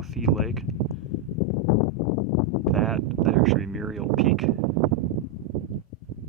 Mouthy Lake. That there should be Muriel Peak.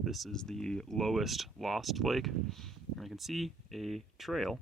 This is the lowest Lost Lake. And I can see a trail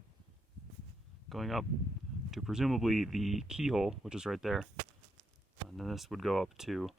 going up to presumably the Keyhole, which is right there. And then this would go up to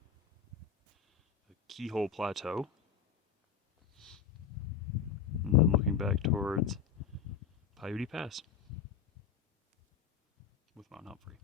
the Keyhole Plateau. And then looking back towards Paiute Pass with Mount Humprey.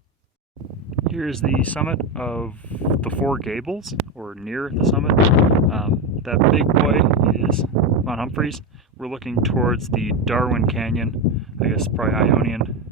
Here's the summit of the Four Gables, or near the summit. That big boy is Mount Humphreys. We're looking towards the Darwin Canyon, I guess probably Ionian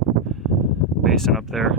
basin up there.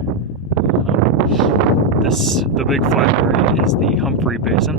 The big flat area is the Humprey Basin.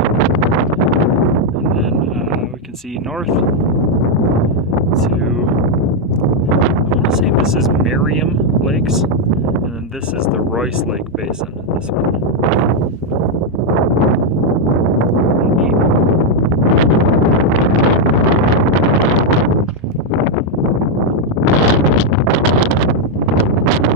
And then we can see north to, I want to say this is Merriam Lakes, and then this is the Royce Lake Basin, this one.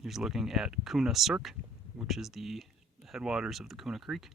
Here's looking at Kuna Cirque, which is the headwaters of the Kuna Creek,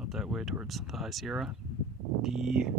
out that way towards the High Sierra. I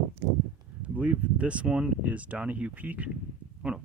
believe this one is Donahue Peak. Oh no,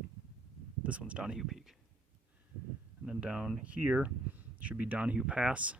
this one's Donahue Peak. And then down here should be Donahue Pass,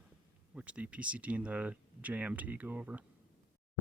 which the PCT and the JMT go over.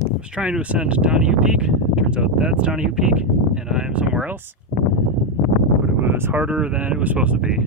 I was trying to ascend Donahue Peak. Turns out that's Donahue Peak, and I am somewhere else. But it was harder than it was supposed to be,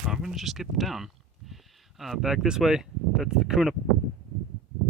so I'm going to just skip down. Back this way, that's the Kuna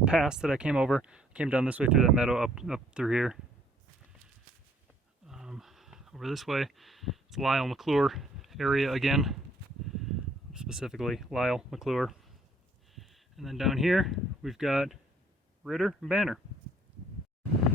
Pass that I came over. Came down this way through that meadow, up through here. Over this way, it's Lyle McClure area again, specifically Lyle McClure. And then down here, we've got Ritter and Banner.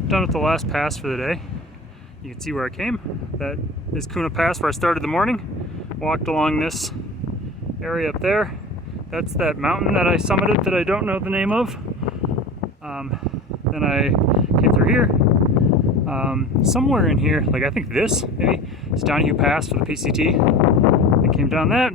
Done with the last pass for the day. You can see where I came. That is Kuna Pass, where I started the morning. Walked along this area up there. That's that mountain that I summited that I don't know the name of. Then I came through here. Somewhere in here, like I think this, maybe, is Donahue Pass for the PCT. I came down that,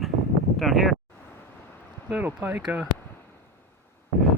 down here. Little Pica.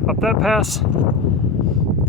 Up that pass.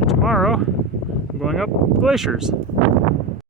Tomorrow, I'm going up glaciers.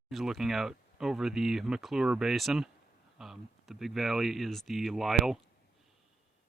Here's looking out over the McClure Basin. The big valley is the Lyle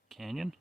Canyon,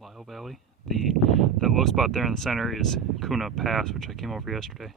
Lyle Valley. That low spot there in the center is Kuna Pass, which I came over yesterday.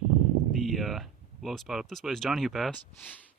The low spot up this way is Donahue Pass,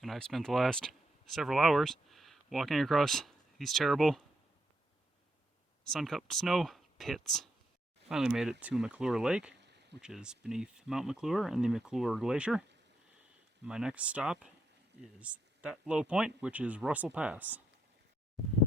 and I've spent the last several hours walking across these terrible sun-cupped snow pits. Finally made it to McClure Lake, which is beneath Mount McClure and the McClure Glacier. My next stop is that low point, which is Russell Pass.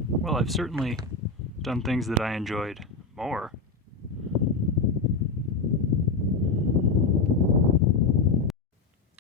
Well, I've certainly done things that I enjoyed more.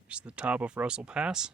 Here's the top of Russell Pass.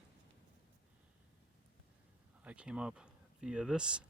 I came up via this.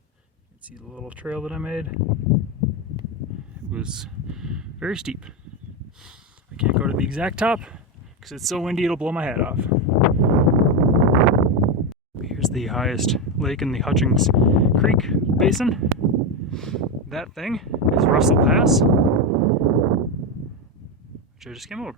You can see the little trail that I made. It was very steep. I can't go to the exact top because it's so windy it'll blow my hat off. Here's the highest lake in the Hutchins Creek Basin. That thing is Russell Pass, which I just came over.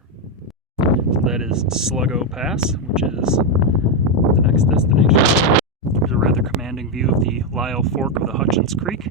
So that is Sluggo Pass, which is the next destination. Here's a rather commanding view of the Lyle Fork of the Hutchins Creek.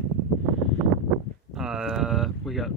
We got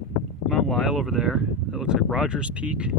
Mount Lyle over there. That looks like Rogers Peak.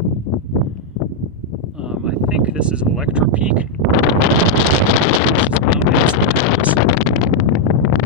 I think this is Electra Peak. This is Mount Ansel Adams.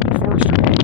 And Forester Peak.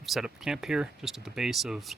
I've set up camp here just at the base of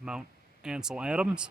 Mount Ansel Adams.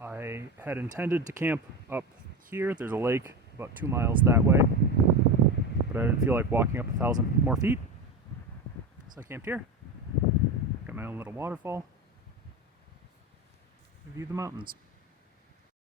I had intended to camp up here. There's a lake about 2 miles that way, but I didn't feel like walking up 1,000 more feet, so I camped here. Got my own little waterfall. View the mountains.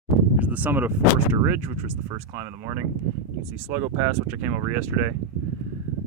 Here's the summit of Forester Ridge, which was the first climb in the morning. You can see Sluggo Pass, which I came over yesterday.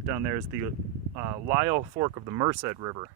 Down there is the Lyle Fork of the Merced River.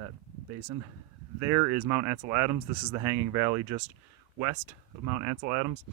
that basin. There is Mount Ansel Adams. This is the hanging valley just west of Mount Ansel Adams.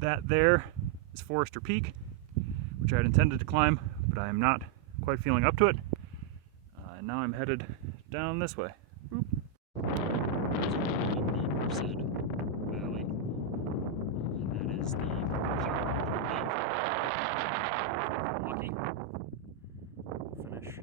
That there is Forester Peak, which I had intended to climb, but I am not quite feeling up to it. And now I'm headed down this way. Boop. There's the Merced Valley, and that is the lucky. Finish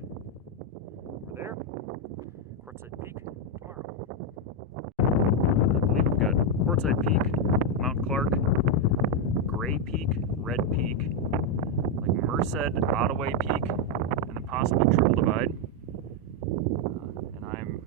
over there. Quartzsite Peak tomorrow. I believe we've got Quartzsite Peak, Mount Clark, Gray Peak, Red Peak, like Merced, Ottaway Peak, and then possibly Triple Divide. And I'm,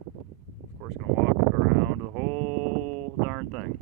of course, going to walk around the whole darn thing,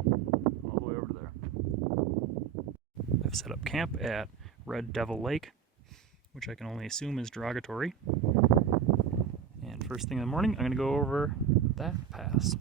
all the way over there. I've set up camp at Red Devil Lake, which I can only assume is derogatory. And first thing in the morning, I'm going to go over that pass.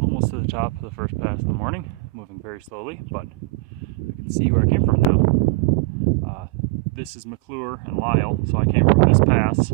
Almost to the top of the first pass of the morning, moving very slowly, but I can see where I came from now. This is McClure and Lyle, so I came from this pass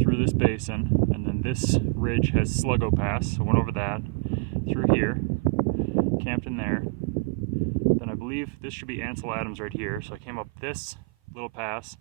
through this basin, and then this ridge has Sluggo Pass, so went over that, through here, camped in there. Then I believe this should be Ansel Adams right here, so I came up this little pass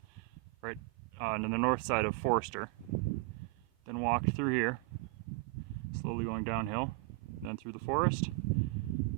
right on the north side of Forester, then walked through here, slowly going downhill, then through the forest,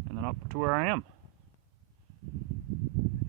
and then up to where I am.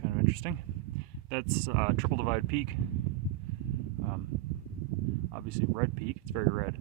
Kind of interesting. That's Triple Divide Peak. Obviously Red Peak, it's very red.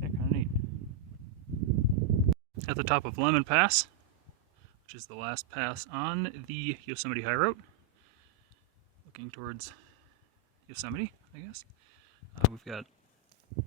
Yeah, kind of neat. At the top of Lemon Pass, which is the last pass on the Yosemite High Road, looking towards Yosemite, I guess. We've got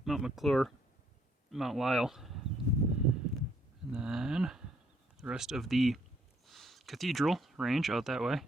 Mount McClure, Mount Lyle, and then the rest of the Cathedral Range out that way.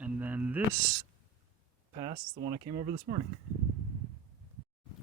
And then this pass is the one I came over this morning.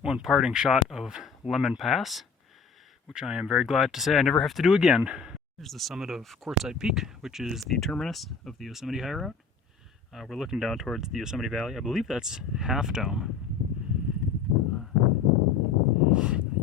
One parting shot of Lemon Pass, which I am very glad to say I never have to do again. Here's the summit of Quartzsite Peak, which is the terminus of the Yosemite High Road. We're looking down towards the Yosemite Valley. I believe that's Half Dome.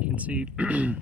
You can see the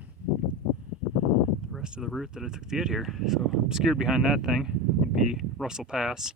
rest of the route that I took to get here. So obscured behind that thing would be Russell Pass,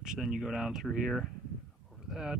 which then you go down through here, over that,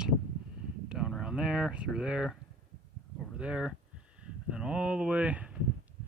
down around there, through there, over there, and then all the way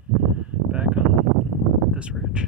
back on this ridge.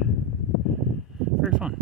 Very fun.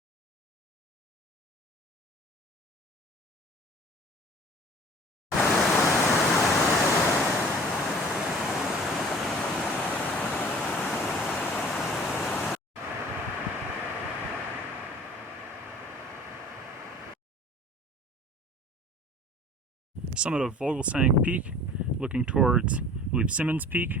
Summit of Vogelsang Peak, looking towards, I believe, Simmons Peak,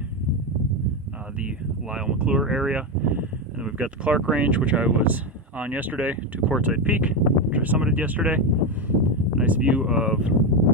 the Lyle McClure area. And then we've got the Clark Range, which I was on yesterday, to Quartzsite Peak, which I summited yesterday. A nice view of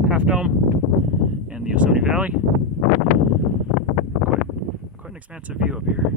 Half Dome and the Yosemite Valley. Quite an expansive view up here.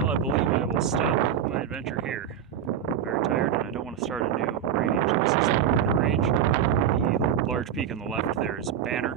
Well, I believe I will stop my adventure here. I'm very tired and I don't want to start a new range. This is the range. The large peak on the left there is Banner.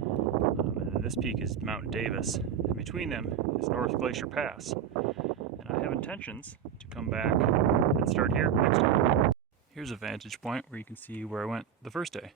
And then this peak is Mount Davis. And between them is North Glacier Pass. And I have intentions to come back and start here next time. Here's a vantage point where you can see where I went the first day.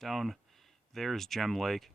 Down there's Gem Lake.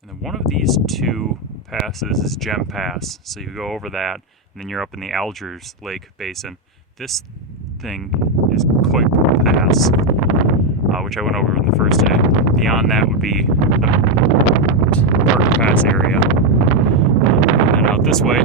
And then one of these two passes is Gem Pass. So you go over that and then you're up in the Algiers Lake Basin. This thing is Kuip Pass, which I went over in the first day. Beyond that would be the Parker Pass area. And then out this way,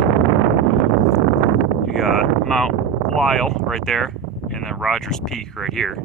you got Mount Lyle right there, and then Rogers Peak right here.